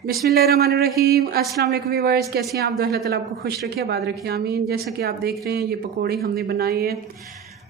बिस्मिल्लाहिर्रहमानिर्रहीम। अस्सलाम वालेकुम व्यूअर्स, कैसे हैं आप? तो अल्लाह ताला आपको खुश रखे, आबाद रखे, आमीन। जैसा कि आप देख रहे हैं ये पकोड़े हमने बनाए हैं।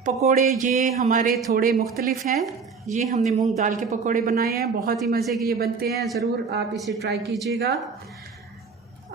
पकोड़े ये हमारे थोड़े मुख्तलिफ हैं। ये हमने मूंग दाल के पकोड़े बनाए हैं, बहुत ही मज़े के ये बनते हैं। ज़रूर आप इसे ट्राई कीजिएगा।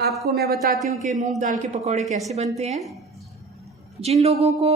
आपको मैं बताती हूँ कि मूंग दाल के पकोड़े कैसे बनते हैं। जिन लोगों को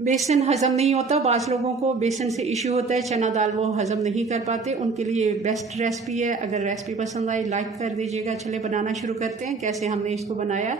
बेसन हज़म नहीं होता, बाज़ लोगों को बेसन से इशू होता है, चना दाल वो हज़म नहीं कर पाते, उनके लिए बेस्ट रेसिपी है। अगर रेसिपी पसंद आए लाइक कर दीजिएगा। चले बनाना शुरू करते हैं कैसे हमने इसको बनाया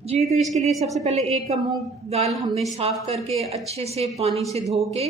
जी। तो इसके लिए सबसे पहले 1 कप मूंग दाल हमने साफ़ करके अच्छे से पानी से धो के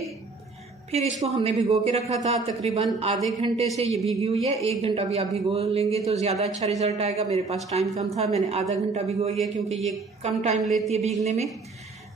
फिर इसको हमने भिगो के रखा था। तकरीबन आधे घंटे से ये भीगी हुई है। 1 घंटा भी आप भिगो लेंगे तो ज़्यादा अच्छा रिज़ल्ट आएगा। मेरे पास टाइम कम था, मैंने आधा घंटा भिगोई है क्योंकि ये कम टाइम लेती है भीगने में।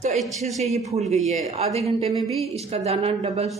तो अच्छे से ये फूल गई है। आधे घंटे में भी इसका दाना डबल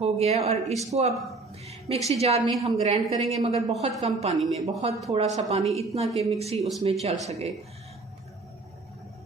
हो गया है। और इसको अब मिक्सी जार में हम ग्राइंड करेंगे, मगर बहुत कम पानी में, बहुत थोड़ा सा पानी, इतना कि मिक्सी उसमें चल सके।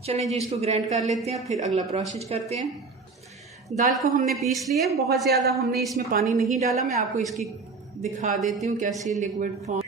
चलें जी, इसको ग्राइंड कर लेते हैं और फिर अगला प्रोसेस करते हैं। दाल को हमने पीस लिया, बहुत ज़्यादा हमने इसमें पानी नहीं डाला। मैं आपको इसकी दिखा देती हूँ कैसी लिक्विड फॉर्म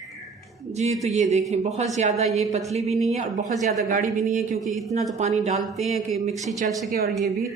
जी। तो ये देखें, बहुत ज़्यादा ये पतली भी नहीं है और बहुत ज़्यादा गाढ़ी भी नहीं है, क्योंकि इतना तो पानी डालते हैं कि मिक्सी चल सके और ये भी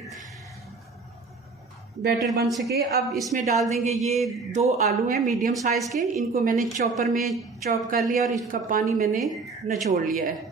बैटर बन सके। अब इसमें डाल देंगे ये 2 आलू हैं मीडियम साइज़ के। इनको मैंने चॉपर में चॉप कर लिया और इसका पानी मैंने निचोड़ लिया है।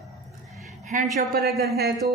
हैंड चॉपर अगर है तो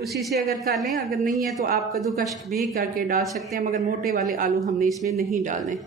उसी से अगर कर लें, अगर नहीं है तो आप कद्दूकश भी करके डाल सकते हैं, मगर मोटे वाले आलू हमने इसमें नहीं डालने।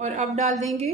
और अब डाल देंगे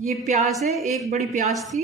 ये प्याज है, 1 बड़ी प्याज थी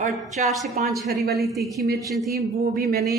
और 4 से 5 हरी वाली तीखी मिर्चें थी, वो भी मैंने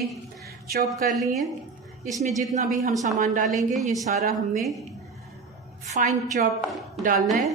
चॉप कर ली हैं। इसमें जितना भी हम सामान डालेंगे ये सारा हमने फाइन चॉप डालना है।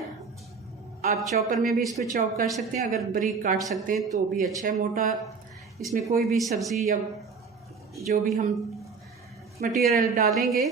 आप चॉपर में भी इसको चॉप कर सकते हैं, अगर बारीक काट सकते हैं तो भी अच्छा है। मोटा इसमें कोई भी सब्ज़ी या जो भी हम मटेरियल डालेंगे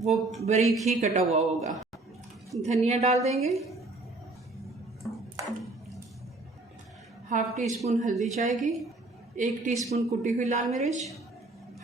वो बारीक ही कटा हुआ होगा। धनिया डाल देंगे, 1/2 टीस्पून हल्दी जाएगी, 1 टीस्पून कुटी हुई लाल मिर्च,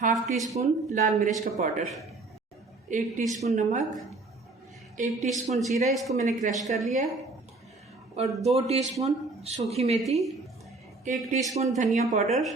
1/2 टीस्पून लाल मिर्च का पाउडर, 1 टीस्पून नमक, 1 टीस्पून जीरा, इसको मैंने क्रश कर लिया है, और 2 टीस्पून सूखी मेथी, 1 टीस्पून धनिया पाउडर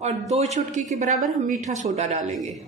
और 2 चुटकी के बराबर हम मीठा सोडा डालेंगे।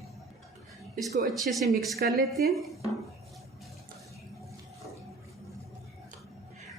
इसको अच्छे से मिक्स कर लेते हैं।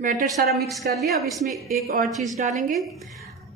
बैटर सारा मिक्स कर लिया। अब इसमें एक और चीज़ डालेंगे,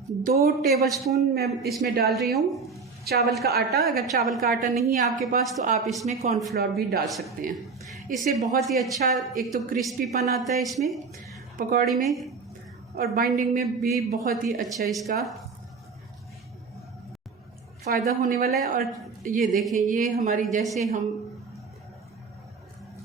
2 टेबलस्पून मैं इसमें डाल रही हूँ चावल का आटा। अगर चावल का आटा नहीं है आपके पास तो आप इसमें कॉर्नफ्लोर भी डाल सकते हैं। इससे बहुत ही अच्छा एक तो क्रिस्पीपन आता है इसमें पकौड़ी में, और बाइंडिंग में भी बहुत ही अच्छा इसका फ़ायदा होने वाला है। और ये देखें, ये हमारी जैसे हम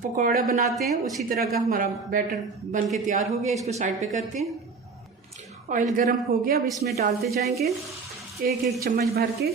पकौड़ा बनाते हैं उसी तरह का हमारा बैटर बन के तैयार हो गया। इसको साइड पे करते हैं। ऑयल गरम हो गया, अब इसमें डालते जाएंगे 1-1 चम्मच भर के।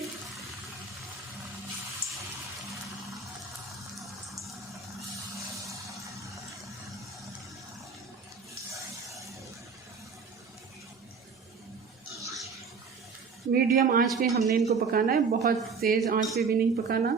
मीडियम आंच पे हमने इनको पकाना है, बहुत तेज़ आंच पे भी नहीं पकाना।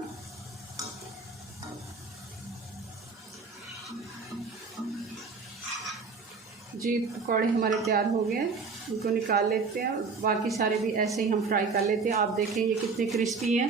जी, पकौड़े हमारे तैयार हो गए हैं, इनको निकाल लेते हैं। बाकी सारे भी ऐसे ही हम फ्राई कर लेते हैं। आप देखें ये कितने क्रिस्पी हैं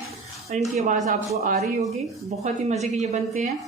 और इनकी आवाज़ आपको आ रही होगी। बहुत ही मज़े के ये बनते हैं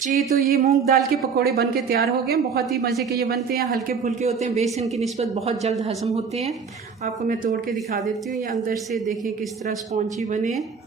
जी। तो ये मूंग दाल के पकोड़े बन के तैयार हो गए। बहुत ही मज़े के ये बनते हैं, हल्के फुल्के होते हैं, बेसन की निस्बत बहुत जल्द हज़म होते हैं। आपको मैं तोड़ के दिखा देती हूँ। ये अंदर से देखें किस तरह स्पॉन्जी बने हैं।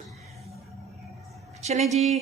चलें जी,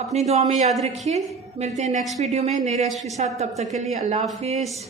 अपनी दुआ में याद रखिए। मिलते हैं नेक्स्ट वीडियो में नई रेसिपी के साथ। तब तक के लिए अल्लाह हाफिज़।